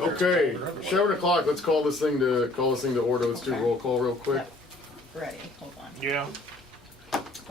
Okay, 7 o'clock. Let's call this thing to order. Let's do Okay. roll call real quick. Yep. Ready, hold on. Yeah.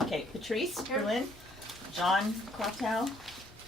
Okay, Patrice Berlin, John Quatow,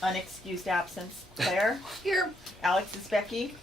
unexcused absence, Claire. Here. Alex is Becky.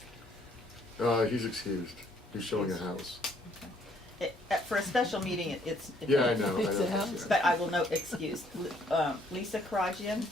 He's excused. He's showing a house. For a special meeting, it's. Yeah, I know. It's a house. But I will note excused. Lisa Karajian,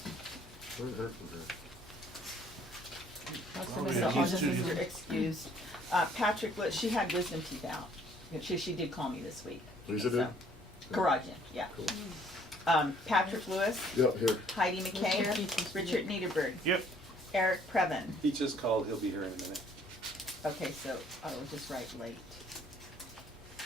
Where'd her from here? so he's August too- is excused. Patrick, she had wisdom teeth out. She did call me this week. Lisa did? Karajian, yeah. Cool. Patrick Lewis, Yep, here. Heidi McKay, Richard Niederberg, Yep. Eric Previn. He just called, he'll be here in a minute. Okay, so I will just write late.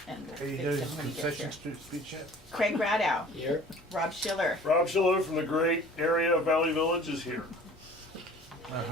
And we'll Hey, fix there's it when he gets here. concession speech yet? Craig Radow, Here. Rob Schiller, Rob Schiller from the great area of Valley Village is here.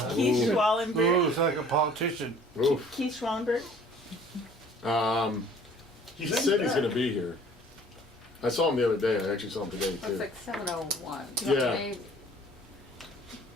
Keith Ooh. Ooh, Schwallenberg, it's like a politician. Oof. Keith Schwallenberg, He said he's gonna be here. I saw him the other day. I actually saw him today Looks too. like 7:01. Yeah.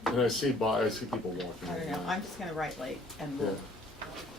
And I see people walking. I don't know, I'm just gonna write late and we'll,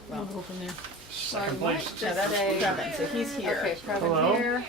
We'll well, go from there. So I Second might place. just no, that's say, Previn, so he's here. okay, Previn Hello. here.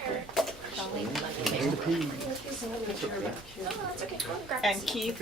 And Keith,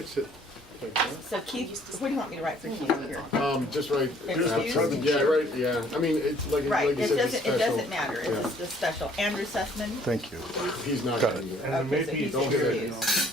so Keith, what do you want me to write for Keith here? Just right. Excused? Yeah, right. Yeah. I mean, it's like Right, like you it said, it's doesn't, it special. doesn't matter, Yeah. it's the special. Andrew Sussman, Thank you. He's not Got gonna be here. And okay, so maybe he's don't get it. excused.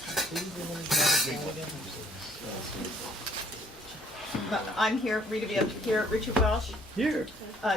I'm here, Rita be here, Richard Welsh, Here.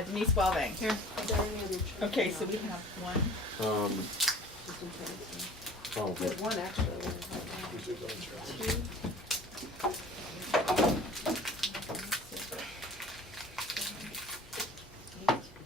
Denise Welving. Here. Okay, so we have one. Probably. One actually.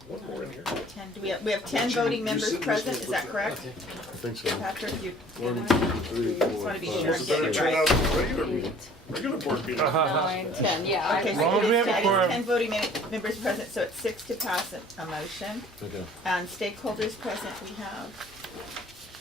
One more in here. 10, do we have 10 voting members present, is that correct? I think so. Patrick, you 1, 2, 3, 4, just wanna be 5, sure It's and a better get it turnout right. than regular meeting, regular board meeting. 9, 10, yeah. Okay, I- so Long it is as we have a quorum. 10 voting members present, so it's 6 to pass a motion. Okay. And stakeholders present, we have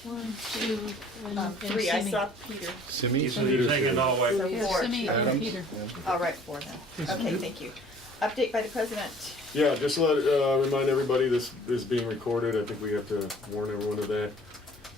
1, 2, and 3, I Simi. saw Peter. Simi? He's hanging all the way. So Yeah, 4. Simi and Peter. I'll write 4 then. Okay, thank you. Update by the president. Yeah, just to remind everybody, this is being recorded. I think we have to warn everyone of that.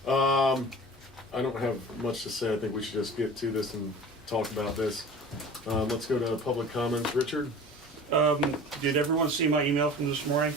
I don't have much to say. I think we should just get to this and talk about this. Let's go to public comments. Richard? Did everyone see my email from this morning?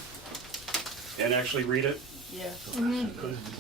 And actually read it? Yeah.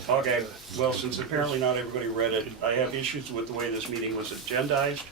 Okay, well, since apparently not everybody read it, I have issues with the way this meeting was agendized.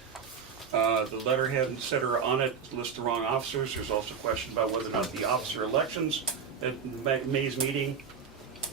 The letterhead and et cetera on it lists the wrong officers. There's also a question about whether or not the officer elections at May's meeting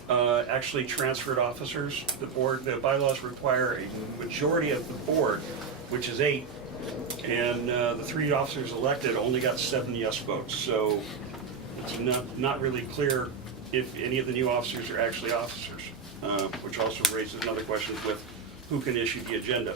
actually transferred officers. The bylaws require a majority of the board, which is 8, and the 3 officers elected only got 7 yes votes. So it's not really clear if any of the new officers are actually officers, which also raises another question with who can issue the agenda.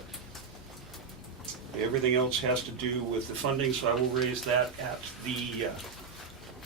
Everything else has to do with the funding, so I will raise that at the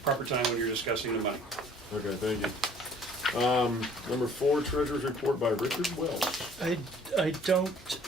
proper time when you're discussing the money. Okay, thank you. Number 4, Treasurer's Report by Richard Welsh. I don't,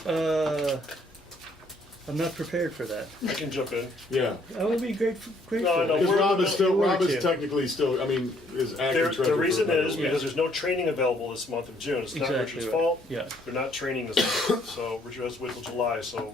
I'm not prepared for that. I can jump in. Yeah. I would be grateful. No, no, Because Rob is still, Rob is too. technically still, I mean, is acting treasurer. The reason for is another because week. there's no training available this month of June. It's not Exactly Richard's right. fault. Yeah. They're not training this month, so Richard has to wait till July, so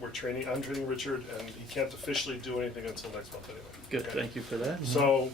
we're training, I'm training Richard, and he can't officially do anything until next month anyway. Good, Okay? thank you for that. So,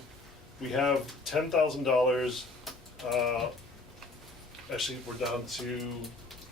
we have $10,000, actually, we're down to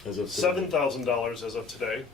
As of today. $7,000 as of today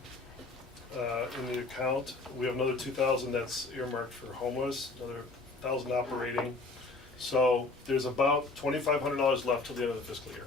in the account. We have another $2,000 that's earmarked for homeless, another $1,000 operating. So there's about $2,500 left till the end of the fiscal year,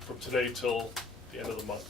from today till the end of the month.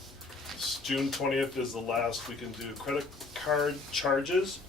June 20th is the last we can do credit card charges.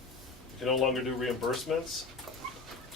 We can no longer do reimbursements,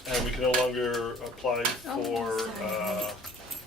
and we can no longer apply for,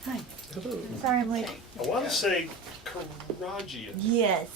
Hi, Hello. sorry I'm late. I want to say Karajian. Yes.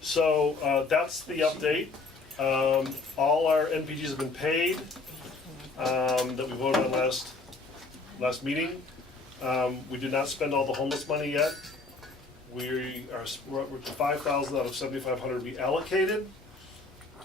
So that's the update. All our NPGs have been paid that we voted on last meeting. We did not spend all the homeless money yet. We're 5,000 out of 7,500 we allocated.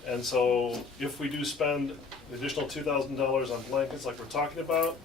And so if we do spend an additional $2,000 on blankets like we're talking about,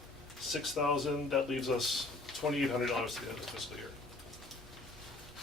$6,000, that leaves us $2,800 to the end of the fiscal year.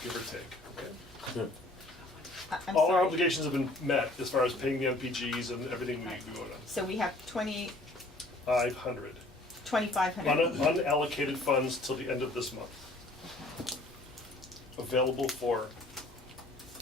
Give or take, okay? Yeah. I'm All our sorry. obligations have been met as far as paying the MPGs and everything we voted on. So we have 500. 2,500. Unallocated funds till the end of this month. Available for,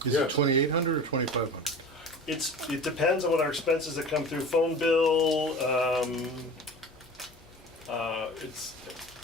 Is Yeah. it 2,800 or 2,500? it depends on what our expenses that come through, phone bill,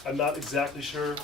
I'm not exactly sure.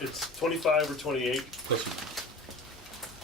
It's 25 or 28. Plus,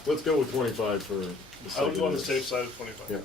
Let's go with 25 for the I would sake go on of the this. safe side of 25. Yeah.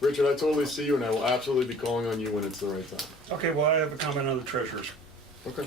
Richard, I totally see you, and I will absolutely be calling on you when it's the right time. Okay, well, I have a comment on the treasurers. Okay.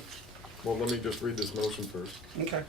Well, let me just read this motion first. Okay.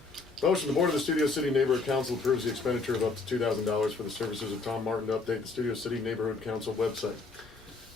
Motion, the Board of the Studio City Neighborhood Council approves the expenditure of up to $2,000 for the services of Tom Martin to update the Studio City Neighborhood Council website.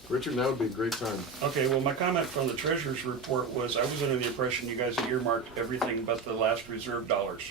Richard, now would be a great time. Okay, well, my comment from the treasurer's report was, I was under the impression you guys had earmarked everything but the last reserve dollars.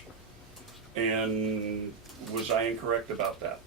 And was I incorrect about that?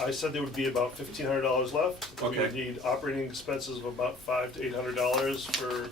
I said there would be about $1,500 left. We Okay. would need operating expenses of about $500 to $800 for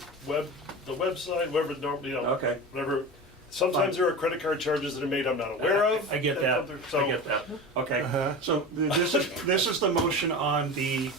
the website, whatever, Okay. whatever. Sometimes there are credit card charges that are made I'm not aware of. I get that, So- I get that, okay. So this is the motion on the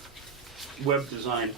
web design.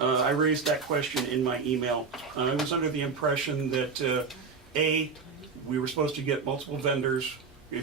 I raised that question in my email. I was under the impression that, A, we were supposed to get multiple vendors,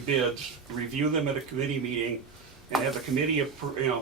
bids, review them at a committee meeting, and have the committee,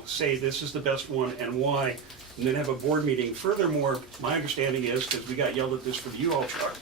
say this is the best one and why, and then have a board meeting. Furthermore, my understanding is, because we got yelled at this for the U-Haul truck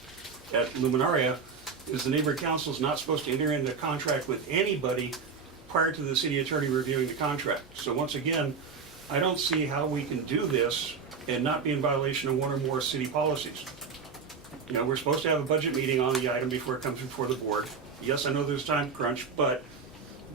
at Luminaria, is the neighborhood council is not supposed to enter into a contract with anybody prior to the city attorney reviewing the contract. So once again, I don't see how we can do this and not be in violation of one or more city policies. We're supposed to have a budget meeting on the item before it comes before the board. Yes, I know there's time crunch, but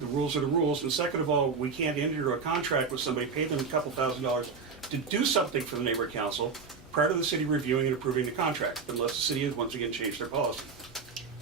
the rules are the rules. And second of all, we can't enter a contract with somebody, pay them a couple $1,000s to do something for the neighborhood council prior to the city reviewing and approving the contract, unless the city has once again changed their policy.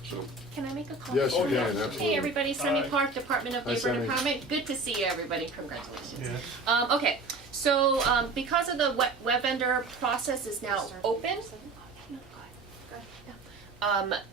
So, Can I make a comment? Yes, you can, absolutely. Hey, everybody, Sunny Hi. Park, Department of Hi, Labor and Sunny. Empowerment. Good to see you, everybody. Congratulations. Okay, so because of the web vendor process is now open,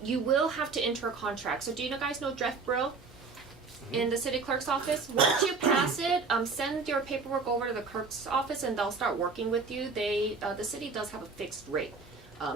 you will have to enter a contract. So do you guys know Jeff Brill in the city clerk's office? Once you pass it, send your paperwork over to the clerk's office and they'll start working with you. The city does have a fixed rate,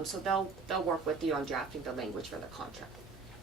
so they'll work with you on drafting the language for the contract.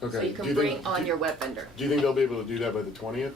Okay. So you Do can think- bring on your web vendor. Do you think they'll be able to do that by the 20th?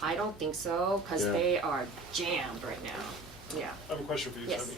I don't think so, cause Yeah. they are jammed right now. Yeah. I have a question for you, Yes. Sunny.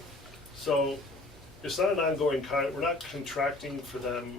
So, it's not an ongoing we're not contracting for them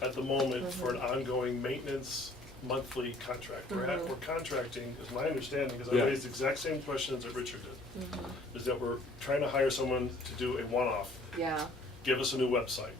at the moment for an ongoing maintenance monthly contract. We're contracting, is my understanding, because I Yeah. raised the exact same questions that Richard did, is that we're trying to hire someone to do a one-off, Yeah. give us a new website.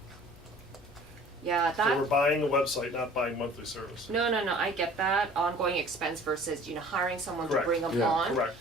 Yeah, So we're that, buying a website, not buying monthly service. no, I get that, ongoing expense versus, hiring someone to Correct. bring them Yeah. on. Correct.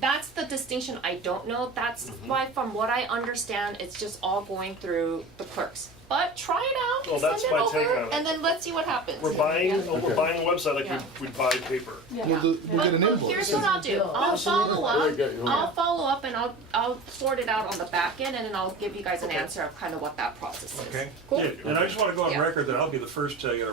That's the distinction I don't know, that's why from what I understand, it's just all going through the clerks. But try it out, Well, send that's it my take over, on it. and then let's see what happens. We're buying a Okay. website like Yeah. we'd buy paper. Yeah. We'll get an But invoice. here's what I'll do, I'll follow Wait, up, hold I'll on. follow up and I'll sort it out on the back end and then I'll give you guys an answer of kind of what that process is. okay. Cool? Yeah, and I just want to go on Yeah. record that I'll be the first to tell you our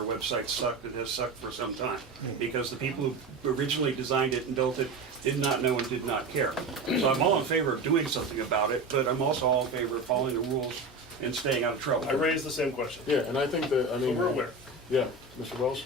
website sucked. It has sucked for some time. Because the people who originally designed it and built it did not know and did not care. So I'm all in favor of doing something about it, but I'm also all in favor of following the rules and staying out of trouble. I raised the same question. Yeah, and I think that, I So mean. we're aware. Yeah, Mr. Welsh?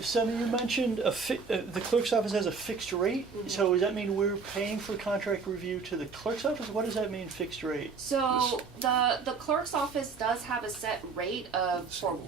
Sonny, you mentioned the clerk's office has a fixed rate, so does that mean we're paying for contract review to the clerk's office? What does that mean, fixed rate? So the clerk's office does have a set rate for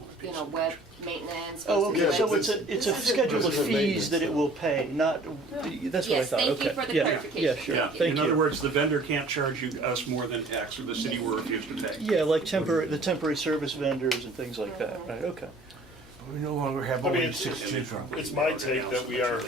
web maintenance. Oh, okay, Yeah, so but it's a this schedule of is a fees maintenance that it thing. will pay, not, that's what I Yes, thought, okay. thank you for the Yeah, clarification. yeah, sure, Yeah. thank In other you. words, the vendor can't charge us more than X, or the city will refuse to pay. Yeah, like the temporary service vendors and things like that, right, okay. We no longer have I mean, only it's- 6 children. It's my take that we are,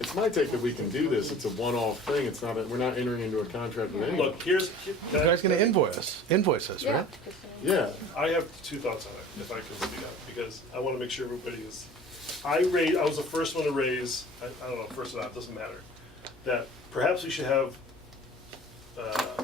It's my take that we can do this. It's a one-off thing. It's not, we're not entering into a contract with anyone. look, You guys gonna invoice us, Yeah. right? Yeah, I have two thoughts on it, if I can speak up, because I wanna make sure everybody is, I was the first one to raise, I don't know, first or not, doesn't matter, that perhaps we should have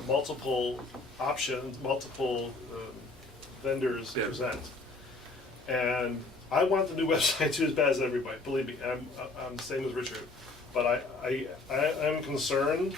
multiple options, multiple vendors Yeah. present. And I want the new website too as bad as everybody, believe me, I'm the same as Richard. But I'm concerned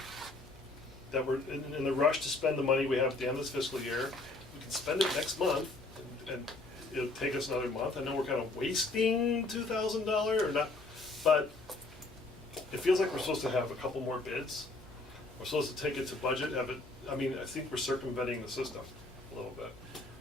that we're in the rush to spend the money we have at the end of this fiscal year. We can spend it next month, and it'll take us another month. I know we're kind of wasting $2,000 or not, but it feels like we're supposed to have a couple more bids. We're supposed to take it to budget, have it, I mean, I think we're circumventing the system a little bit.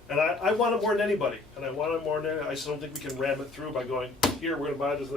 And I want it more than anybody, and I want it more than I just don't think we can ram it through by going, here, we're gonna buy this.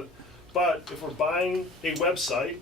But if we're buying a website,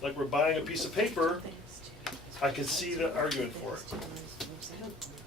like we're buying a piece of paper, I can see the argument for it.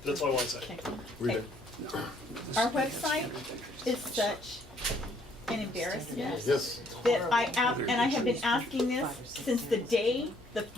That's all I want to say. Okay. Read it. Our website is such an embarrassment Yes. that and I have been asking this since the day,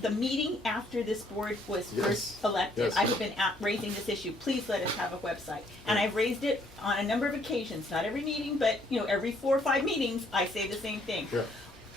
the meeting after this board was Yes. first elected. Yes. I have been raising this issue, please let us have a website. And I've raised it on a number of occasions, not every meeting, but, you know, every 4 or 5 meetings, I say the same thing. Yeah.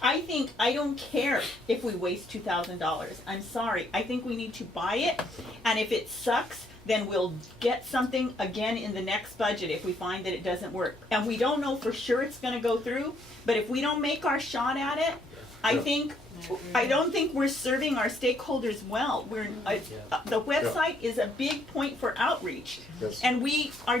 I don't care if we waste $2,000, I'm sorry, I think we need to buy it, and if it sucks, then we'll get something again in the next budget if we find that it doesn't work. And we don't know for sure it's gonna go through, but if we don't make our shot at it, I don't think we're serving our stakeholders well. The website is a big point for outreach, Yes. and we are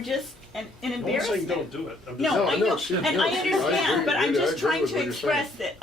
just an I'm not saying embarrassment. don't do it. I'm just No, No, I no, know, she- and no, I she- I understand, agree, but I'm Rita, I just agree trying with to what you're express that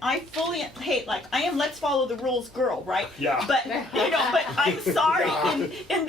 I fully, hey, like, I am let's follow the rules girl, right? Yeah. But, you know, but I'm sorry, in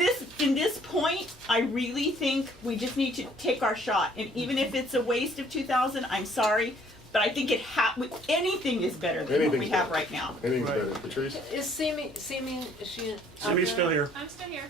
this point, I really think we just need to take our shot, and even if it's a waste of 2,000, I'm sorry, but I think anything is better than what we Anything's have better. right now. Anything's better. Patrice? Is seeming, is she? Jimmy's still here. I'm still here.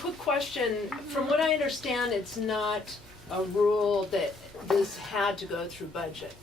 Quick question, from what I understand, it's not a rule that this had to go through budget.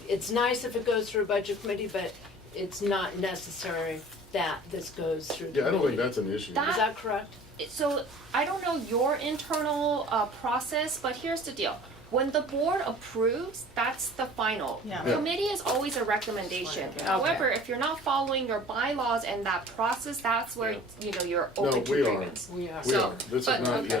It's nice if it goes through a budget committee, but it's not necessary that this goes through the Yeah, I don't think committee. that's an issue. That- Is that correct? So I don't know your internal process, but here's the deal. When the board approves, that's the final. Yeah. Yeah. Committee is always a recommendation. Okay. However, if you're not following your bylaws and that process, that's where, you know, you're open to we are. grievance. We are. We are. This is but- not, yeah.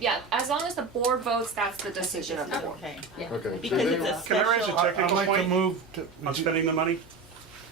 Yeah, as long as the board votes, that's the decision of the board. Okay, Okay. because Does it's a anyone- Can I raise a special, I'd technical like to point move to. on spending the money?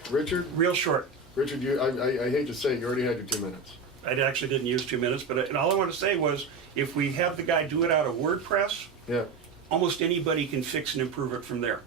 Richard? Real short. Richard, I hate to say it, you already had your 2 minutes. I actually didn't use 2 minutes, but and all I want to say was, if we have the guy do it out of WordPress, Yeah. almost anybody can fix and improve it from there.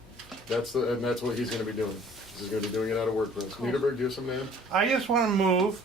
And that's what he's gonna be doing. He's gonna be doing it out of WordPress. Niederberg, do you have something to add? I just want to move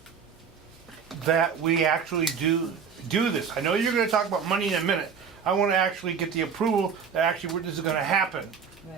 that we actually do this. I know you're going to talk about money in a minute. I want to actually get the approval that actually this is going to happen.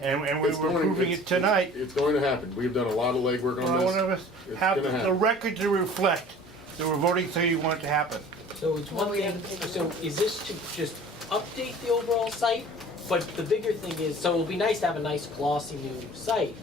And we're It's going- approving it's- it tonight. It's going to happen. We've done a lot of legwork on I want this. to It's have gonna the happen. record to reflect that we're voting so you want it to happen. So it's one thing, so is this to just update the overall site? But the bigger thing is, so it'll be nice to have a nice glossy new site,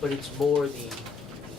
but it's more the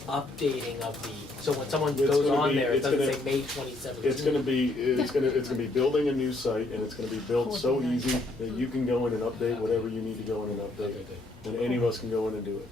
updating of the, so when someone It's goes gonna on be- there, it it's doesn't gonna- say May 2017. It's gonna be building a new site, and it's gonna be built so easy that you can go in and update whatever you need to go in and update. Okay, good. And any of us can go in and do it.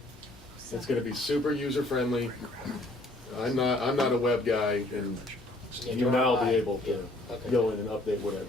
It's gonna be super user friendly. I'm not a web guy, and Yeah, you you're now right. be able to Yeah, okay. go in and update whatever.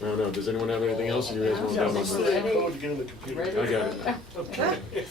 I don't know, does anyone have anything else, or you guys want to Yeah, talk what's about the that? code to get in the computer? I got it. so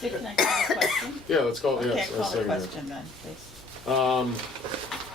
can I call a question? Yeah, let's call, Okay, yes, call I'll the second question then, please.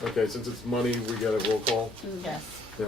that. Okay, since it's money, we got a roll call. Yes, Yeah,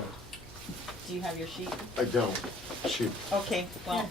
do you have your sheet? I don't. Shoot. Okay, well,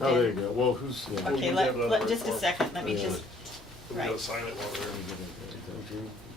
Oh, there you go. Well, who's, yeah. okay, we have it on the just a report. second, let me Yeah. just, We gotta right. sign it while we're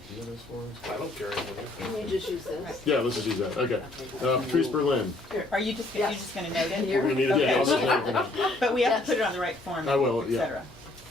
Do you have this for us? I don't care anymore. Can you just use this? Yeah, let's just use that, okay. Patrice Berlin. Are you just, you're just gonna note it? We're gonna need it, yeah, I'll just let everything know. But we have to put it on the right form, I will, et yeah. cetera.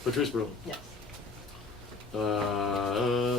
Patrice Berlin. Yes.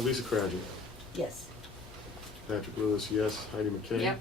Lisa Cradgett. Yes. Patrick Lewis, yes. Heidi McKay. Yep.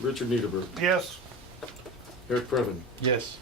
Richard Niederberg. Yes. Eric Previn. Yes.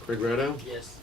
Craig Radow. Yes.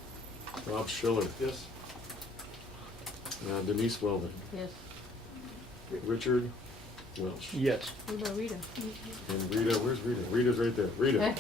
Rob Schiller. Yes. Denise Weldon. Yes. Richard Welsh. Yes. And Rita, where's Rita? Rita's right there. Rita. I'm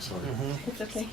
sorry. It's okay.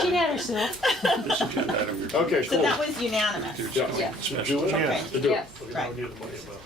She had herself. This agenda item you're. Okay, So cool. that was unanimous. Yeah. Special. Do it? Okay. To do it. We Right. don't need the money about.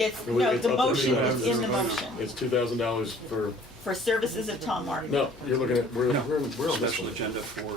It's, It was- no, it's the up to motion $2,000. is in the motion. It's $2,000 For services of Tom Martin. no, you're looking at, we're No, on this special one. agenda for.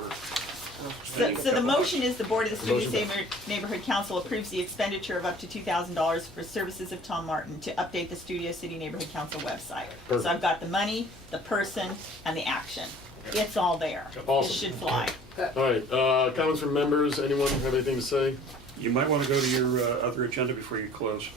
So the motion is the Board of the Studios Motion. Neighborhood Council approves the expenditure of up to $2,000 for services of Tom Martin to update the Studio City Neighborhood Council website. So Perfect. I've got the money, the person, and the action. It's all there. Awesome. It should fly. Alright, comments from members, anyone have anything to say? You might want to go to your other agenda before you close.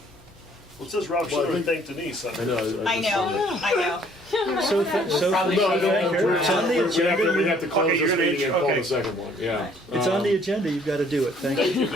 Well, it says Rob Well, I Schiller think- thanked Denise. I know. I know, I know. So, Probably No, should no, thank her. It's on the we have to agenda. close Okay, this you're gonna- meeting and call okay. the second one, yeah. It's on the agenda, you've got to do it. Thank you.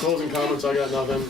Closing comments, I got nothing.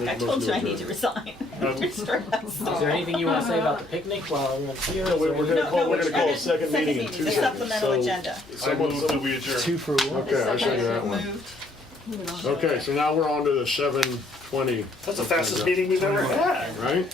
Make I a told motion you I to need to resign. You're stressed. Is there anything you want to say about the picnic while everyone's here? No, Is there we're anything- gonna call, we're gonna call a trying to- second meeting in 2 the seconds. supplemental So, agenda. I someone, move that we adjourn. 2 for 1. okay, I should do that one. Moved. Okay, so now we're on to the 7:20. That's the fastest meeting we've ever had. Right?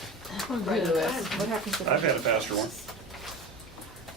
I've had a faster one.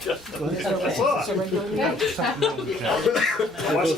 I saw it.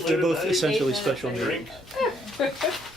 They're both essentially special meetings.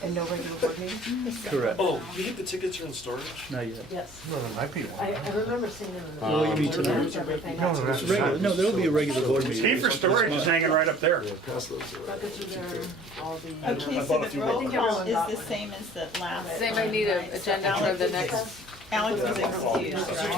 And no regular board meeting? Correct. Oh, you think the tickets are in storage? Not yet. Yes. Well, there might be one. I remember seeing them in the. What you mean tonight? Everything. No, no, that's Regular, no, there'll be a regular board meeting. Key for storage is hanging right up there. Yeah, pass those around. Buckets are there, all the. Okay, I so bought a the few roll more. call is the same as the last. Same, I need an right? So agenda for Alex the is- next. Alex was excused, right?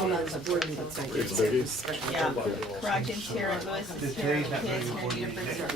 It's Biggie. Yeah. Crogden's here, Lewis is here, Kids, Anita Briggs, Bevan is here.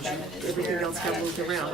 Everything else got moved around.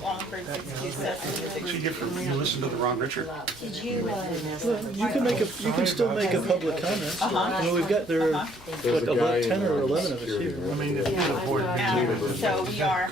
Wallingford's excused, Sessions is What'd you excused. get from, you listened to the wrong Richard? You can make a, you can still make a public comment. I mean, we've got, there are, There's what, a guy 10 or in, 11 of us security here. guard. I mean, if you can afford to And so we are,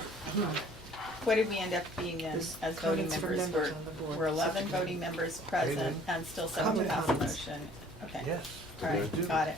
what did we end up being then as voting Comments from members? members on the board. We're 11 voting members present and still 7 to Public pass the comments. motion. Okay, Yes. all right, got it.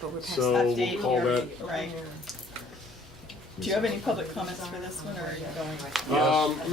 But we're past So that. we'll Update call here, that, right. Do you have any public comments for this one, or are you going?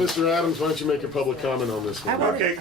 Mr. Adams, why don't you make a public comment on this one? Okay,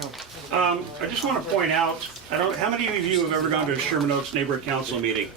I just want to point out, how many of you have ever gone to a Sherman Oaks Neighborhood Council meeting?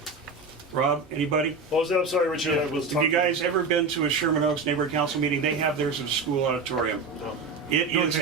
Rob, anybody? What was that? I'm sorry, Richard, I was Have talking. you guys ever been to a Sherman Oaks Neighborhood Council meeting? They have theirs at a school auditorium. No. It No, is it's a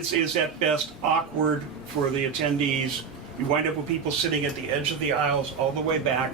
game. it's at best awkward for the attendees. You wind up with people sitting at the edge of the aisles all the way back.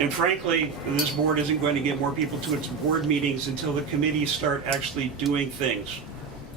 And frankly, this board isn't going to get more people to its board meetings until the committees start actually doing things.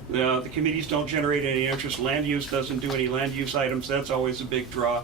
The committees don't generate any interest. Land use doesn't do any land use items. That's always a big draw.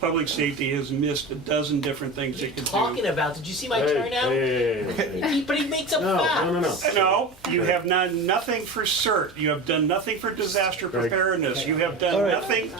Public safety has missed a dozen different things it could do. Talking about, did you see my Hey, turnout? hey. But he makes up No, facts. no, no, no. No, you have done nothing for CERT. You have done nothing for disaster preparedness. You have done All right. nothing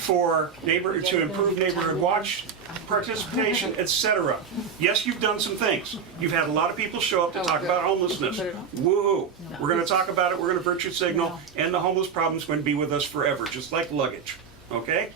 for to improve neighborhood watch participation, etc. Yes, you've done some things. You've had a lot of people show up to talk about homelessness. Woohoo! We're going to talk about it. We're going to virtue signal, and the homeless problem is going to be with us forever, just like luggage. Okay?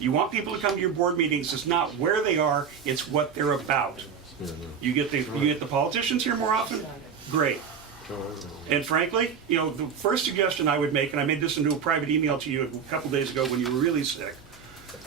You want people to come to your board meetings. It's not where they are; it's what they're about. You get the politicians here more often. Great. And frankly, you know, the first suggestion I would make, and I made this into a private email to you a couple days ago when you were really sick.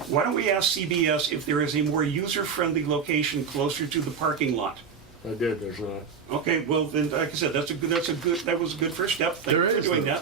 Why don't we ask CBS if there is a more user-friendly location closer to the parking lot? I did, there's not. Okay, well then, like I said, that was a good first step. Thank you for doing that.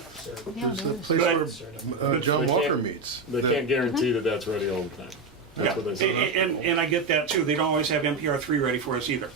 There's the place where John They Walker can't- meets. They can't guarantee that that's ready all the time. That's what they say. And I get that too. They don't always have NPR3 ready for us either.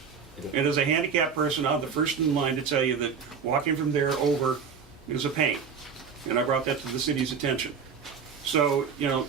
And as a handicapped person, I'm the first in line to tell you that walking from there over is a pain. And I brought that to the city's attention. So, you know,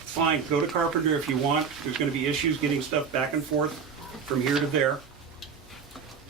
fine, go to Carpenter if you want. There's gonna be issues getting stuff back and forth from here to there.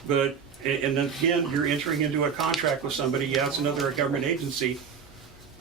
But, and then again, you're entering into a contract with somebody, yeah, it's another government agency.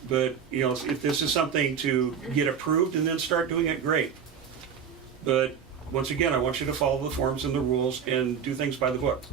But, you know, if this is something to get approved and then start doing it, great. But, once again, I want you to follow the forms and the rules and do things by the book.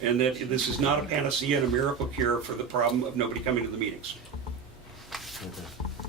And that this is not a panacea and a miracle cure for the problem of nobody coming to the meetings.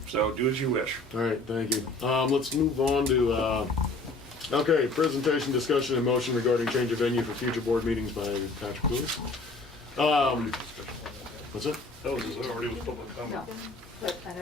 So do as you wish. All right, thank you. Let's move on to, okay, presentation, discussion, and motion regarding change of venue for future board meetings by Patrick Lewis. What's it? That was already with public comment.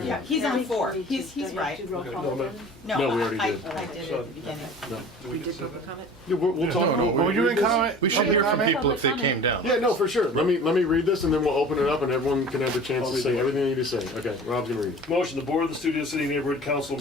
Yeah, he's on 4. He's right. Okay, no, no. No, we already I did. did it at the beginning. We did public comment? Yeah, we'll talk. No, Were we doing comment? We should hear from people if they came down. Yeah, no, for sure. Let me read this and then we'll open it up and everyone can have the chance to say everything they need to say. Okay, Rob's gonna read it. Motion, the board of the Studio City Neighborhood Council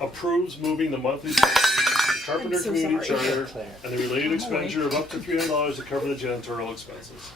approves moving the monthly Carpenter Community Charter and the related expenditure of up to $300 to cover the janitorial expenses.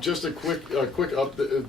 Just a quick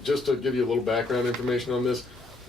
just to give you a little background information on this.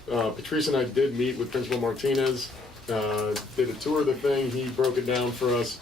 Patrice and I did meet with Principal Martinez, did a tour of the thing, he broke it down for us.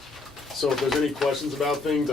So if there's any questions about things,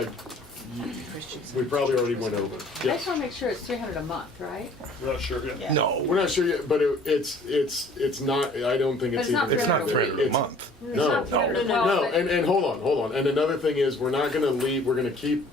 we probably already went over it. I Yes. just wanna make sure it's $300 a month, right? We're not sure yet. Yeah. No, We're not sure yet, but it's not, I don't think But it's it's not even. it's not $300 $300 a month. It's No, not $300. No, but- and hold on. And another thing is, we're not gonna leave, we're gonna keep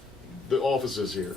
the offices here.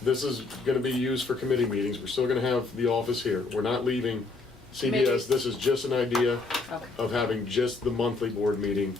This is gonna be used for committee meetings, we're still gonna have the office here. We're not leaving CBS, this is just an idea Okay. of having just the monthly board meeting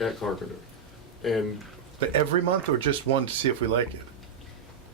at Carpenter. And, But every month or just one to see if we like it?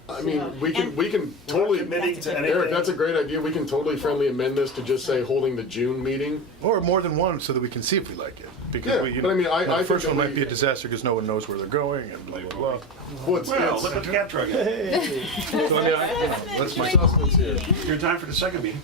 I mean, we can We're not totally, committing to anything. Eric, that's a great idea, we can totally friendly amend this to just say holding the June meeting. Or more than one so that we can see if we like it? Because Yeah, we, you but I mean, I know, the think first that one might we- be a disaster because no one knows where they're going and blah, blah, blah. What's, Well, look at the cat truck. so I mean, That's my substance here. You're in time for the second meeting.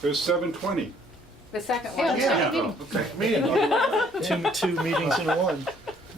There's 7:20. The second one. Yeah. Two meetings in one.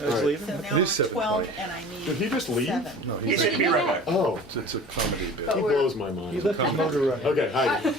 I was Alright. leaving. So now It is I'm 12 7:20. and I need Did he just leave? 7. No, He said be right back. Oh, it's a comedy bit. he blows my He mind. left his motor running. Okay, Heidi.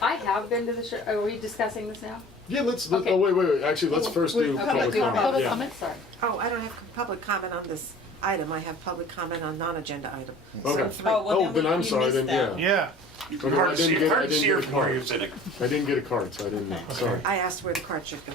I have been to the show. Are we discussing this now? Yeah, let's, Okay. oh, wait, actually, let's first do public comment. Public Yeah. comment, sorry. Oh, I don't have public comment on this item, I have public comment on non-agenda item. Okay. Oh, Then I'm you sorry, missed then, that. yeah. You Okay, can hardly see, I hard to didn't see get her a from where card. you're sitting. I didn't get a card, so I didn't know, sorry. I asked where the card should go.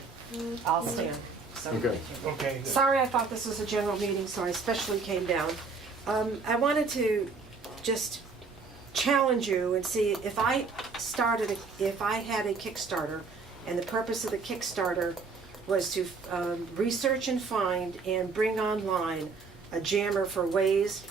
I'll stand. So, Okay. Okay. sorry, I thought this was a general meeting, so I especially came down. I wanted to just challenge you and see if I had a Kickstarter, and the purpose of the Kickstarter was to research and find and bring online a jammer for Waze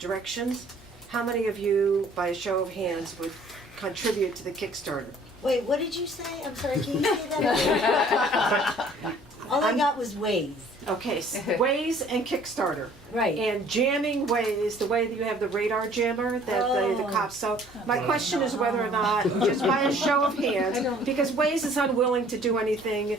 directions. How many of you, by a show of hands, would contribute to the Kickstarter? Wait, what did you say? I'm sorry, can you say that again? All I got was Waze. Okay, Waze and Kickstarter. Right. And jamming Waze, the way that you have the radar jammer that the cops, so my question is whether or not, just by a show of hands, because Waze is unwilling to do anything.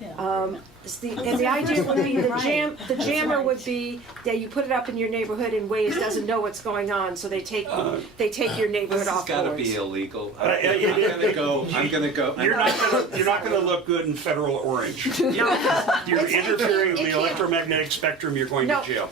And the idea would be, the jammer would be, that you put it up in your neighborhood and Waze doesn't know what's going on, so they take your neighborhood off This has gotta boards. be illegal. I'm gonna go. You're not gonna look good in federal orange. You're interfering with the electromagnetic spectrum, you're going to No, jail.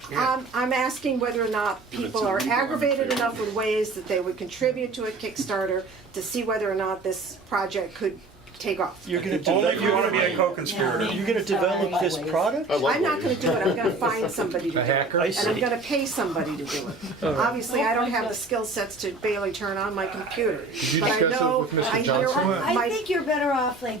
I'm asking whether or not people are aggravated enough with Waze that they would contribute to a Kickstarter to see whether or not this project could take off. You're gonna Only if develop, you wanna be a co-conspirator. you're gonna develop this product? I love I'm not Waze. gonna do it, I'm gonna find somebody to do it. I And I'm see. gonna pay somebody to do it. Obviously, I don't have the skill sets to barely turn on my computer. you But I discuss it know, with Mr. I hear Johnson? I my, think you're better off like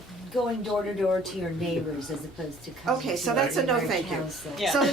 going door to door to your neighbors as opposed to coming Okay, to so that's a no every thank you. house that- Yeah. so the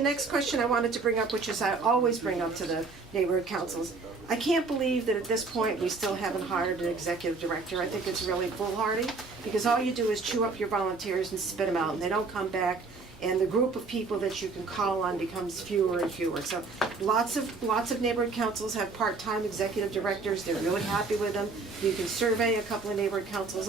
next question I wanted to bring up, which is I always bring up to the neighborhood councils, I can't believe that at this point, we still haven't hired an executive director. I think it's really foolhardy, because all you do is chew up your volunteers and spit them out, and they don't come back, and the group of people that you can call on becomes fewer and fewer. So lots of neighborhood councils have part-time executive directors, they're really happy with them. You can survey a couple of neighborhood councils,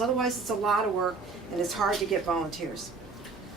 otherwise it's a lot of work, and it's hard to get volunteers.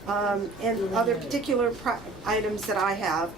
And other particular items that I have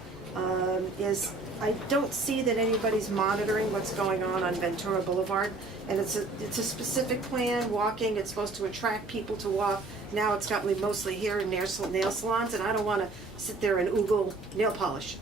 is I don't see that anybody's monitoring what's going on Ventura Boulevard. And it's a specific plan, walking, it's supposed to attract people to walk. Now it's got me mostly here in nail salons, and I don't wanna sit there and oogle nail polish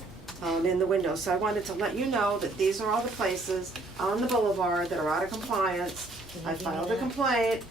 in the window. So I wanted to let you know that these are all the places on the boulevard that are out of compliance. I filed a complaint.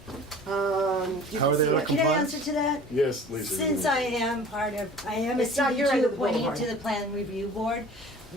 You How are can they see out of it. Can I compliance? answer to that? Yes, Lisa. Since I am a It's not your end CD2 of the appointed boulevard. to the Plan Review Board,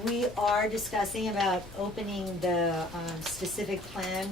we are discussing about opening the specific plan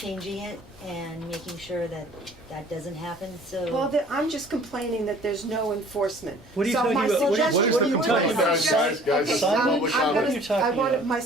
changing it and making sure that that doesn't happen, so. Well, I'm just complaining that there's no enforcement. What are you So talking my about? suggestion- What are you wait, talking wait, about? my suggestion- Guys, okay, Simon, public what are comment. you talking about? My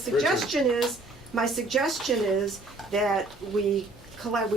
suggestion is that we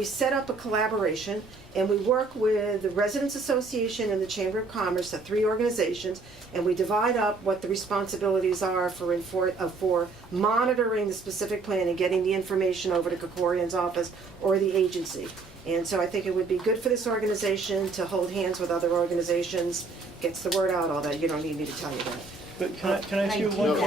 set up a collaboration and we work with the Residents Association and the Chamber of Commerce, the three organizations, and we divide up what the responsibilities are for monitoring the specific plan and getting the information over to Krikorian's office or the agency. And so I think it would be good for this organization to hold hands with other organizations, gets the word out, all that, you don't need me to tell you that. But can I ask you one No,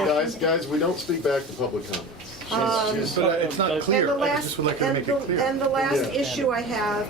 question? guys, we don't speak back to public comments. But it's not clear. And the I last, just would like to make it clear. and the last Yeah. issue I have,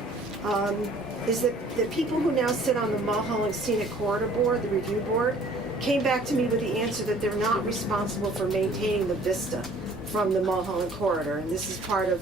is that the people who now sit on the Mulholland Scenic Corridor Board, the review board, came back to me with the answer that they're not responsible for maintaining the vista from the Mulholland Corridor, and this is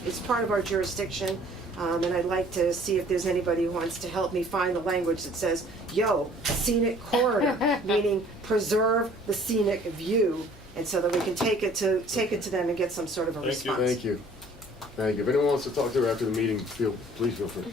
it's part of our jurisdiction, and I'd like to see if there's anybody who wants to help me find the language that says, scenic corridor, meaning preserve the scenic view, and so that we can take it to them and get some sort of a response. Thank you. If anyone wants to talk to her after the meeting, please feel free.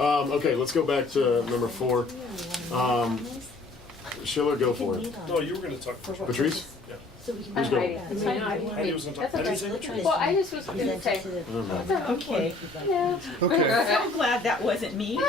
Okay, let's go back to number 4. Schiller, go for it. No, you were gonna talk first. Patrice? Yeah. So we can. Who's going? Heidi was gonna talk. That's Did you say okay. Patrice? Well, I just was gonna say, Okay, yeah. Okay. so glad that wasn't me.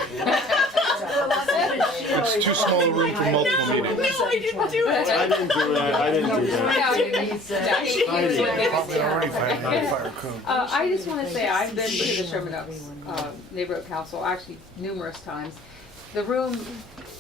It's too small a room for multiple meetings. No, I didn't do it. I didn't do that. Probably already not fire code. I just wanna say, I've been to the Sherman Oaks, Neighborhood Council, actually numerous times. The room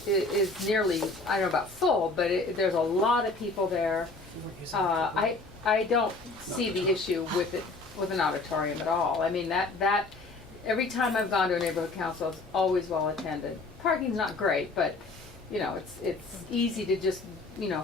is nearly, I don't know about full, but there's a lot of people there. I don't see the issue with it, with an auditorium at all. I mean, that, every time I've gone to a neighborhood council, it's always well attended. Parking's not great, but, it's easy to just,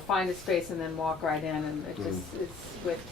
find a space and then walk right in, and it just,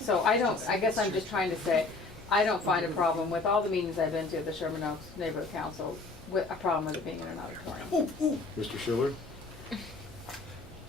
so I guess I'm just trying to say, I don't find a problem with all the meetings I've been to at the Sherman Oaks Neighborhood Council, with a problem with it being in an auditorium. Mr. Schiller?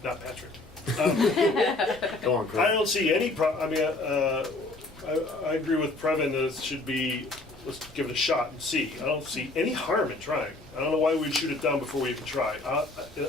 Not Patrick. Go on, I Craig. don't see any I mean, I agree with Previn that it should be, let's give it a shot and see. I don't see any harm in trying. I don't know why we'd shoot it down before we even try.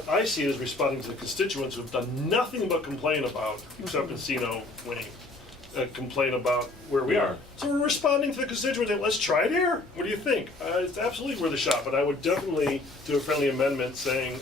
I see it as responding to the constituents who've done nothing but complain about, except Encino Wayne, complain about where we are. So we're responding to the constituents, let's try it here. What do you think? It's absolutely worth a shot, but I would definitely do a friendly amendment saying,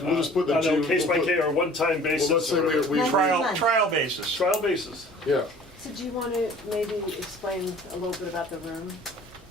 We'll just put the I don't know, two- case by we'll put- case or one-time basis. Well, let's say or- we Trial basis. Trial basis. yeah. So do you want to maybe explain a little bit about the room?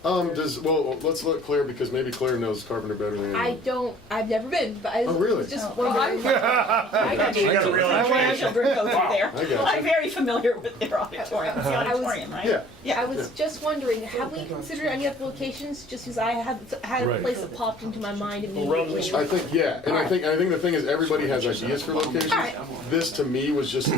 Let's let Claire, because maybe Claire knows Carpenter better than anyone. I've never been, but I Oh, really? was just Well, wondering. I got You got a real my children go through there. I got you. I'm very familiar with their auditorium. It's the I was- auditorium, right? Yeah. Yeah. I was just wondering, have we considered any other locations? Just because I had a Right. place that popped into my mind Around immediately. I think, yeah, and I think the thing is, everybody has ideas for locations. Alright. This, to me, was just the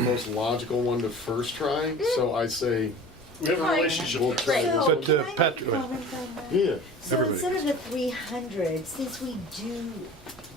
most logical one to first try, so I say, We have a Alright. relationship. we'll there. try this. But, Can I Patrick- comment on that? Yeah. So Everybody. instead of the 300, since we do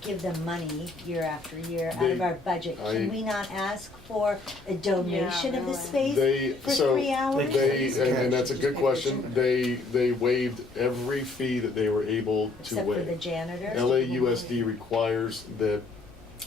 give them money year after year out of They- our budget, can we not ask for a donation of the really. space They, for so, 3 hours? and that's a good question, they waived every fee that they were able to Except for the waive. janitor? LAUSD requires that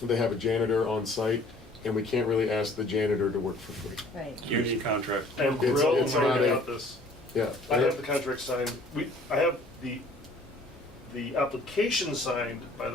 they have a janitor on site, and we can't really ask the janitor to work for free. Right. Union contract. And It's- Grill it's and not Ryan a- got this. Yeah. I have the contract signed. I have the application signed by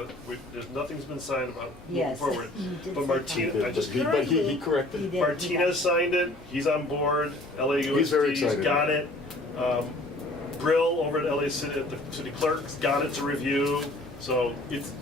there's nothing's been signed about moving Yes. forward. You did But say Martina, I just He corrected. corrected. He did. Martinez signed it. He's on board. He's very LAUSD's excited. got it. Brill over at LA City, at the city clerk's got it to review. So it's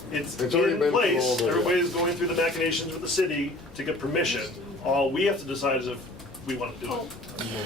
already in been place. through all the- Everybody's going through the machinations with the city to get permission. All we have to decide is if we want to do it.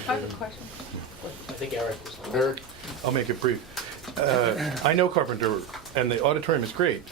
I have a question. I think Eric was. Eric? I'll make it brief. I know Carpenter, and the auditorium is great.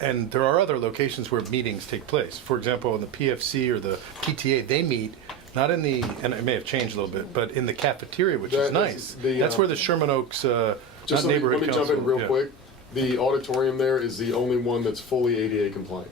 And there are other locations where meetings take place. For example, in the PFC or the PTA, they meet, not in the, and it may have changed a little bit, but in the cafeteria, which is That's nice. the, That's where the Sherman Oaks, not Just neighborhood let me council. jump in real yeah. quick. The auditorium there is the only one that's fully ADA compliant.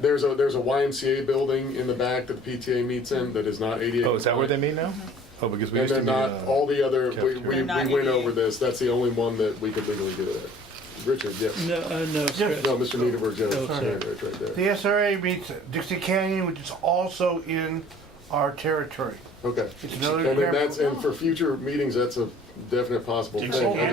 There's a YMCA building in the back that the PTA meets in that is not ADA Oh, is that where they compliant. meet now? Oh, because we And used to then meet not in all the other, They're not we went in. over this, that's the only one that we could legally do it at. Richard, yes. No, no, Chris. No, Mr. Niederberg, Oh, yeah, sorry. right there. The SRA meets Dixie Canyon, which is also in our territory. Okay. It's another And then that's, example. and for future meetings, that's a definite possible thing. Dixie And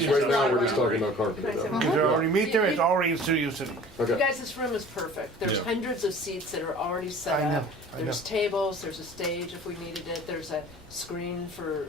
just Canyon. right now, we're just talking about Carpenter though. Because they already meet there, it's already in Studio City. You Okay. guys, this room is perfect. There's Yeah. hundreds of seats that are already set I know, up. I There's tables, there's a stage if we needed it, there's a screen for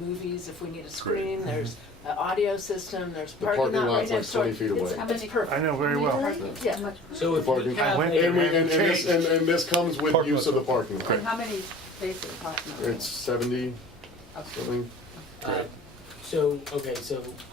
movies if we need a screen, there's an audio system, there's The parking parking lot right lot's like next door. 20 feet away. It's perfect. I know very well. Yeah. So if Parking. we have went a- And we, and this comes with Parking use of the parking And lot. how many spaces approximately? It's 70 something. so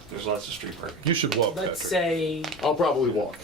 There's lots of street parking. You should walk, let's Patrick. say I'll probably walk.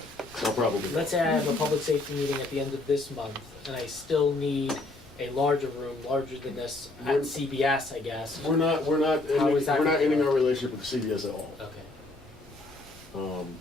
let's say I have a public safety meeting at the end of this month, and I still need a larger room, larger than this at We're- CBS, I guess. We're not How is that gonna ending work? our relationship with CBS at all, Okay.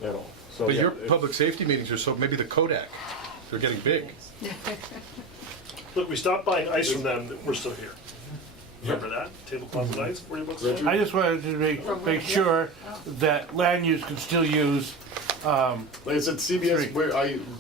at all. So, But yeah, your if- public safety meetings are so, maybe the Kodak, they're getting big. Look, we stopped buying ice from them, we're still here. Remember that? Tablecloth and ice, $40 a I just wanted to make sure that land use can still use, Like I said, CBS,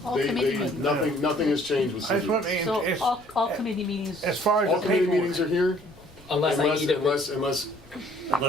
All they, committee meetings. nothing has changed with I just want, CBS. So as, all committee meetings. as far All as the committee paperwork. meetings are here, Unless I need it. unless Unless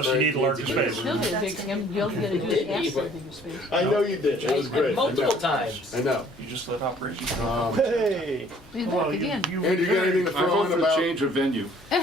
you need a larger Right. space. You'll get a big, you'll get a Did big he, ask for but- a bigger space. I know you did, it was great. I know. Multiple times. I know. You just let operations. Hey. Well, Again. you Andrew, you got anything to I throw vote in for about? change of venue. Did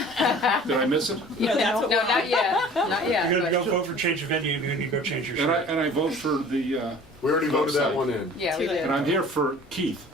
I miss it? No, that's what No, we're on. not yet, not yet. You're gonna but- go vote for change of venue, and you need to go change your And shirt. I vote for the, We already voted that one in. Yeah, we did. and I'm here for Keith.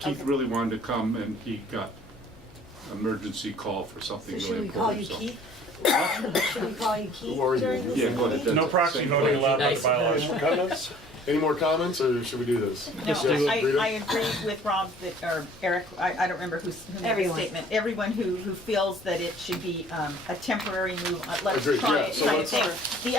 Keith really wanted to come and he got emergency call for something So really should we call you important. Keith? Should we call you Keith Who are you? during this Yeah, go ahead. meeting? No proxy voting allowed by the bylaws. Comments? Any more comments, or should we do this? No, Yes, I Rita? agree with Rob that, or Eric, I don't remember who made the Everyone. statement. Everyone who feels that it should be a temporary move, let's Agreed, try yeah, it so kind of let's- thing.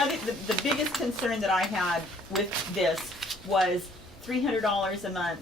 The biggest concern that I had with this was $300 a month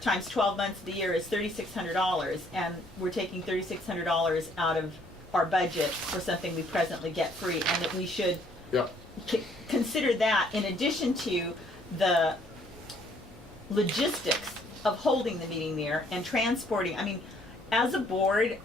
times 12 months of the year is $3,600, and we're taking $3,600 out of our budget for something we presently get free, and that we should Yeah, consider that in addition to the logistics of holding the meeting there and transporting. I mean, as a board,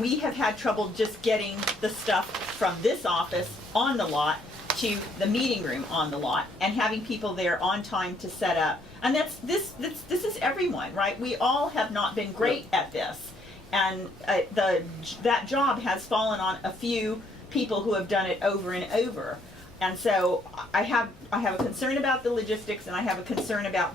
we have had trouble just getting the stuff from this office on the lot to the meeting room on the lot and having people there on time to set up. And this is everyone, right? We all have not been great at this. And that job has fallen on a few people who have done it over and over. And so I have a concern about the logistics, and I have a concern about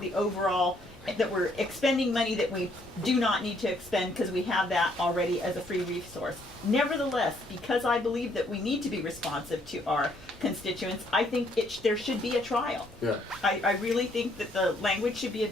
the overall, that we're expending money that we do not need to expend because we have that already as a free resource. Nevertheless, because I believe that we need to be responsive to our constituents, I think there should be a trial. yeah. I really think that the language should be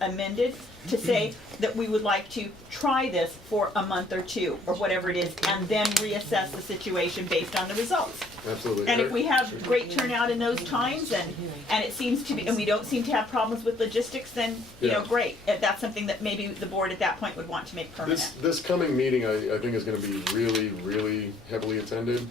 amended to say that we would like to try this for a month or two, or whatever it is, and then reassess the situation based on the results. Absolutely. And if Eric? we have great turnout in those times, and it seems to be, and we don't seem to have problems with logistics, then, Yeah. great. That's something that maybe the board at that point would want to make permanent. This coming meeting, I think is gonna be really, really heavily attended.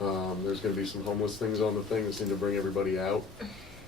There's gonna be some homeless things on the thing that seem to bring everybody out.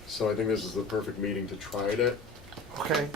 So I think this is the perfect meeting to try it at. Okay.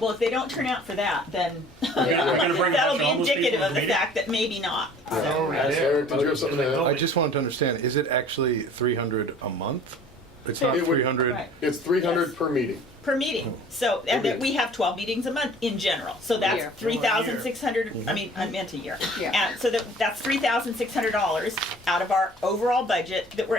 Well, if they don't turn out for that, then You're gonna bring a that'll bunch be of homeless indicative people of to the the meeting? fact that maybe not. Eric, did you have something to add? I just wanted to understand, is it actually 300 a month? It's not It would- 300, Right. It's 300 Yes. per meeting. Per meeting, so, and that meeting. we have 12 meetings a month in general, so that's Year. 3,600, I mean, I meant a year. Yeah. And so that's $3,600 out of our overall budget that we're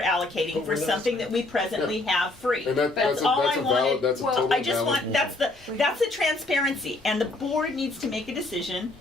allocating for something that we presently have free. And That's all I wanted. that's a Well, totally I just valid. want, that's the transparency, and the board needs to make a decision,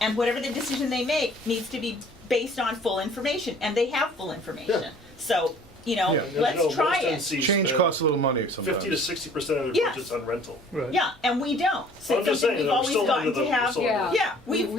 and whatever the decision they make needs to be based on full information, and they have full information. So, Yeah. let's try it. change costs a little money 50 to sometimes. 60% of their Yes. budget's on rental. Right. Yeah, and we don't. So I'm it's just something saying, we've we're always still gotten under to the- have. we're still under Yeah, we've just been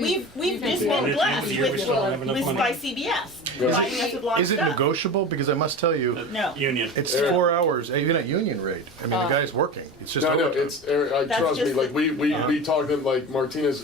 been Well, blessed this year we with still don't have enough money. by CBS, providing us with lots of Is it stuff. negotiable? Because I must tell you, No. Union. it's Eric. 4 hours, even at union rate. I mean, the guy's working. It's just No, overtime. it's, Eric, That's trust me, just like, we yeah. talked, like, Martinez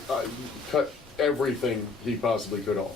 cut everything he possibly could all.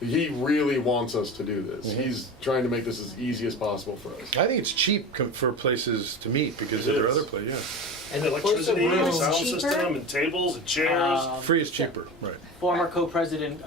He really wants us to do this. He's trying to make this as easy as possible for us. I think it's cheap for places to meet because It there are is. other places, And the closer Electricity, and room, sound cheaper? system, and tables, and chairs. yeah. Free is cheaper, right. former co-president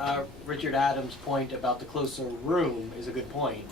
Richard Adams' point about the closer room is a good point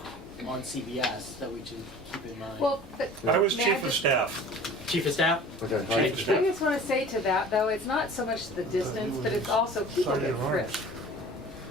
on CBS that we should keep in mind. Well, but. I was may chief of just- staff. Chief of staff? Okay. Chief of I staff. just want to say to that, though, it's not so much the distance, but it's also people get frisked.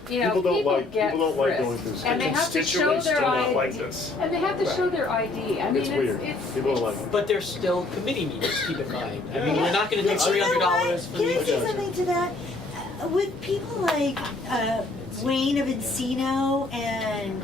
You know, People don't people like- get people don't like going frisked, through and they have to show Constituents their do not ID. like this. And they have to show their ID. I mean, It's weird. it's. People don't like it. But there's still committee meetings, keep in mind. I mean, we're not gonna do But you know what? $300 for Can I the say something to that? With people like Wayne of Encino and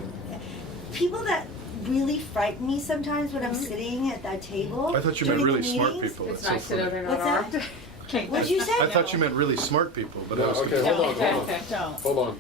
people that really frighten me sometimes when I'm sitting at that table. I thought you meant during the really smart meetings. people. It's That's nice so to know funny. they're not What's that? armed. Okay, What'd you say? I thought you meant really smart people, but I No, was okay, confused. hold on, hold on. don't. Hold on.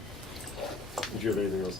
Did you have anything else?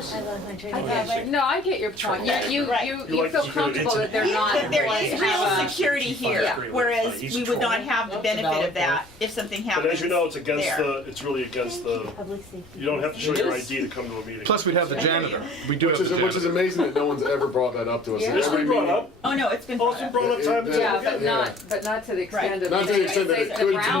I love my training. No, I get your point. You Right. You feel like security. comfortable that they're Yeah, not. But there going is to real have a- security here, Yeah. whereas He's we would not trolling. have the That's a benefit valid of that if something happens But as you know, it's against there. it's really against the, Public safety. you don't have to show It your is. ID to come to a meeting. Plus, we'd have the janitor. We do Which have is, the which is janitor. amazing that no one's ever brought that up to us. Yeah. In It's every been brought meeting. up. Oh, no, it's been Oh, brought it's been up. brought up time and time Yeah, again. but not to the extent of. Not to the extent that it say could the be. brown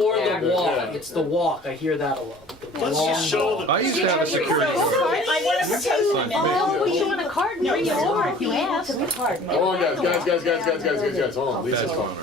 More bag. the walk, Yeah. it's the walk, I hear that a lot. The Let's long just show walk. the. I used to have a So, security guard. I want to propose an amendment. Oh, You want a card? No, Bring it no. over if you ask. Hold Hold on, guys. Hold on. Lisa's Bad calling. corner.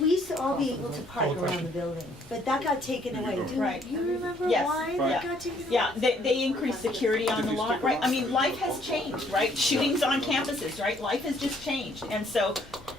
We used to all be able to park around the building, but that got taken away. Do Right. you remember Yes. why Right. that got taken away? Yeah, they increased security on the lot, right? I mean, life has changed, right? Shootings on campuses, right? Life has just changed. And so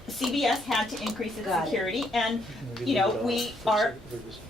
CBS had to increase its Got it. security and, you know, we are,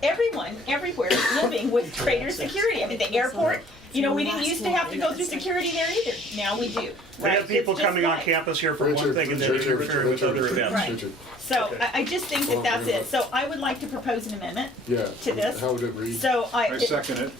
everyone, everywhere is living with greater security. I mean, the airport, you know, we didn't used to have to go through security there either. Now we do, We right? have people It's just coming on life. campus here for one thing and then interfering with other events. Right. So I just think that that's it. So I would like to propose an amendment Yeah. to this. How would it read? So I second it.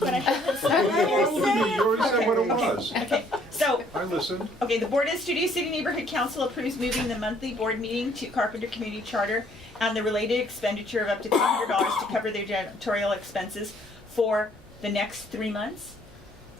but I have this. You already said what it was. Okay, so I listened. okay, the Board of Studio City Neighborhood Council approves moving the monthly board meeting to Carpenter Community Charter and the related expenditure of up to $300 to cover their janitorial expenses for the next 3 months.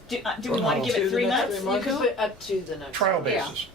Do we want to give it 3 months? You can put up to the next. Trial one. basis.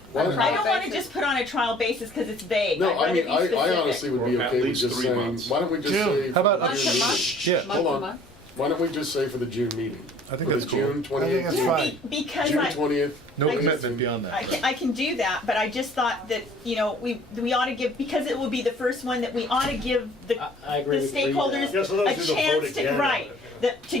Why not? I don't want to just put on a trial basis because it's vague. No, I'd I rather mean, be I specific. honestly would be Or at okay with least just 3 saying, months. why don't we just June. say. How about for the Month June to meeting? month? Yeah. Month Hold to on. month? Why don't we just say for the June meeting? I think For that's the cool. June I think 28th. that's Yeah, fine. because June I, 20th. No I guess- commitment beyond that. I can do that, but I just thought that, you know, we ought to give, because it will be the first one, that we ought to give the I agree the with Rita. stakeholders Yeah, so a let's do the vote chance to, again on right, it. to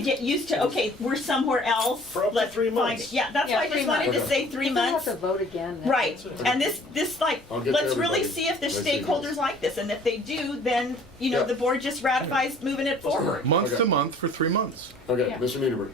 get used to, okay, we're somewhere else. For up to Let's 3 find months. it. Yeah, that's Yeah, why I 3 just wanted to months. say 3 If they months. have to vote again. then Right, it's- and this like, I'll get to let's really everybody. see if the I see stakeholders this. like this, and if they do, then, you know, Yeah. the board just ratifies moving it forward. Month Okay. to month for 3 months. Okay, Yeah. Mr. Niederberg.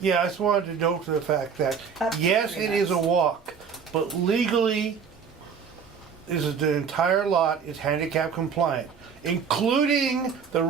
Yeah, I just wanted to note the fact that, Up to yes, 3 it is a walk, but legally, the entire lot is handicap compliant, including the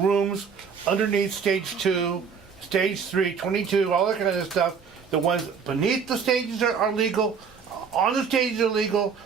rooms underneath stage 2, stage 3, 22, all that kind of stuff. The ones beneath the stages are legal, on the stages are legal,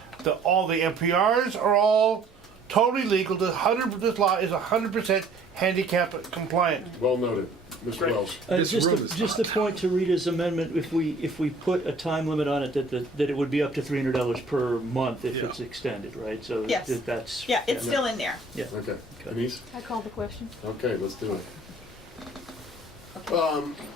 all the NPRs are all totally legal. This lot is 100% handicap compliant. Well noted. Mr. Welsh. This Just room to, is just to hot. point to Rita's amendment, if we put a time limit on it, that it would be up to $300 per month if Yeah. it's extended, right? So Yes. that's. Yeah, it's still in there. Yeah. Okay. Denise? I called the question. Okay, let's do it.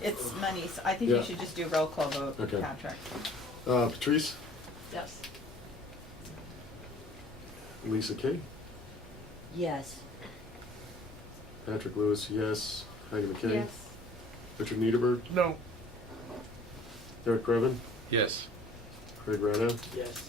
It's money, so I think Yeah. you should just do roll call vote, Okay. Patrick. Patrice? Yes. Lisa Kay? Yes. Patrick Lewis, yes. Heidi McKay? Yes. Richard Niederberg? No. Derek Brevin? Yes. Craig Rado? Yes.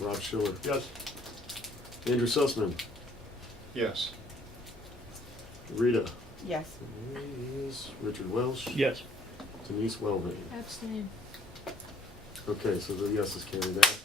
Rob Schiller? Yes. Andrew Sussman? Yes. Rita? Yes. Yes. Richard Welsh? Yes. Denise Welving? Abstain. Okay, so the yeses carry that.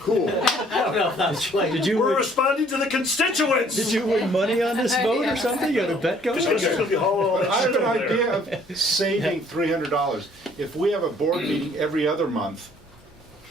Cool. I don't know if that's right. Did you We're win, responding to the constituents. did you win money on this vote or something? You had a bet going? Just gonna be hauling all that I have shit an over there. idea of saving $300. If we have a board meeting every other month,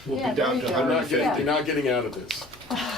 we'll Yeah, be down there to you go. You're not 150. getting out of this.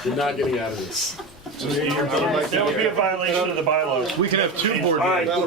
You're not getting out of this. That would be a violation of the bylaws. We can have two board All right, meetings.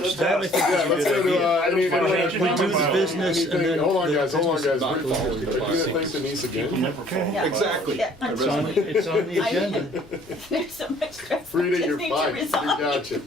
let's pass. Yeah, let's go to, We do the business and then hold on the guys, business is Are you gonna thank Denise again? Yeah. Exactly. Yeah, I'm It's on, it's on the agenda. There's so much stress. Frida, I just you're need to fine, we resolve. got you.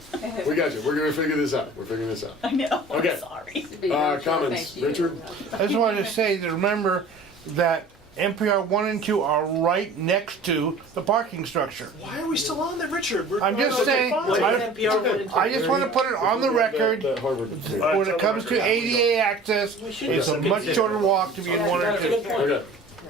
We got you, we're gonna figure this out, we're figuring this out. I know, Okay. I'm sorry. Comments, Richard? I just wanted to say to remember that NPR 1 and 2 are right next to the parking structure. Why are we still on there, Richard? I'm just saying, What is I NPR one and two? I just want to put it on the record, That Harvard. when it comes to ADA access, it's a much shorter walk to be in 1 or 2. Okay,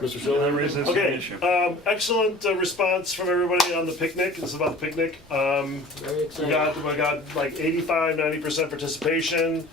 Mr. Schiller? Okay, excellent response from everybody on the picnic. This is about the picnic. Very exciting. We got like 85, 90% participation.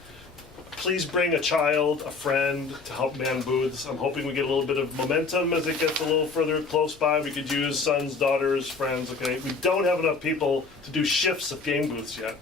Please bring a child, a friend to help man booths. I'm hoping we get a little bit of momentum as it gets a little further close by. We could use sons, daughters, friends, okay? We don't have enough people to do shifts of game booths yet.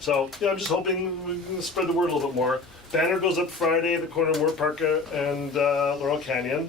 So, I'm just hoping we can spread the word a little bit more. Banner goes up Friday at the corner of Moore Park and Laurel Canyon.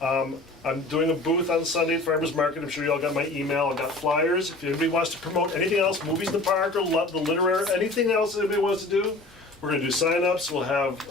I'm doing a booth on Sunday at Farmers Market. I'm sure you all got my email. I've got flyers. If anybody wants to promote anything else, movies in the park or the literary, anything else anybody wants to do, we're gonna do sign-ups. We'll have,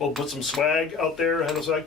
we'll put some swag out there, have a swag.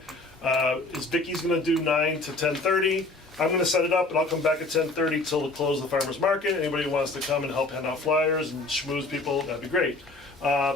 Vicky's gonna do 9 to 10:30. I'm gonna set it up and I'll come back at 10:30 till the close of the farmer's market. Anybody who wants to come and help hand out flyers and schmooze people, that'd be great.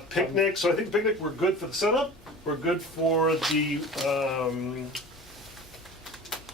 Picnic, so I think picnic, we're good for the setup. We're good for the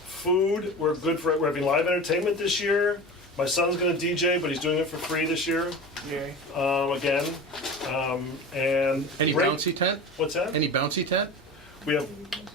food. We're good for, we're having live entertainment this year. My son's gonna DJ, but he's doing it for free this year. Yay. Again. And Any break- bouncy tent? What's that? Any bouncy tent? We have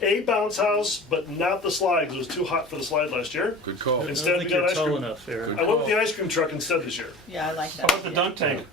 a bounce house, but not the slide, 'cause it was too hot for the slide last year. Good call. I Instead, don't we think got you're ice tall cream. enough, Aaron. I went with the ice cream truck instead this year. Yeah, I like that. How about the dunk tank?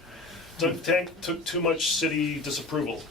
Dunk tank took too much city disapproval.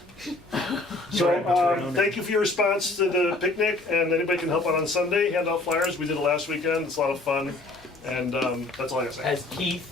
So, thank you for your response to the picnic, and anybody can help out on Sunday, hand out flyers. We did it last weekend, it's a lot of fun, and that's all I gotta say. Has Keith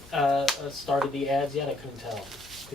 started the ads yet? I couldn't tell.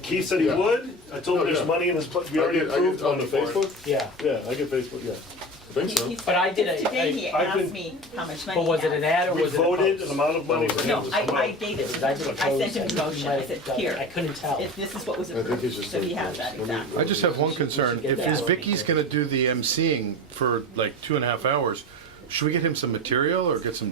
Keith said he Yeah. would, I told him Oh, there's yeah. money in his, we I already get approved on the money for it. Facebook? Yeah. Yeah, I get Facebook, yeah. I think so. But I did Today he I've asked been- me how much money But was he it an has. ad or We was it a voted post? an amount of money for him No, to I promote. gave it to Because I him. did I post sent him and the he motion. might I have said, done it. here, I couldn't tell. this is what was I think approved. he's just. So he has that, exactly. I just have one concern. If Yeah. Vicky's gonna do the emceeing for like 2.5 hours, should we get him some material or get some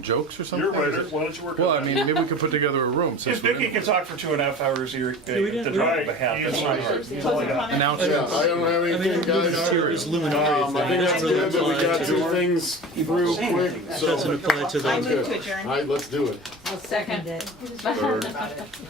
jokes or something? You're a writer, Is it- why don't you work Well, on I that? mean, maybe we could put together a room since If we're Vicky in. can talk for 2.5 hours, you're, we didn't- the drop of a hat, that's not hard. That's all I got. Announcements. Yeah, I don't have anything, guys. It's luminary I thing. think It it's doesn't really good that we apply got to two the- things through quick, Doesn't so. apply to I the. move good. to adjourn. All right, let's do it. I'll second it. Third.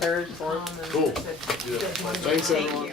Third, fourth. Cool. Thanks, Thank everyone. you.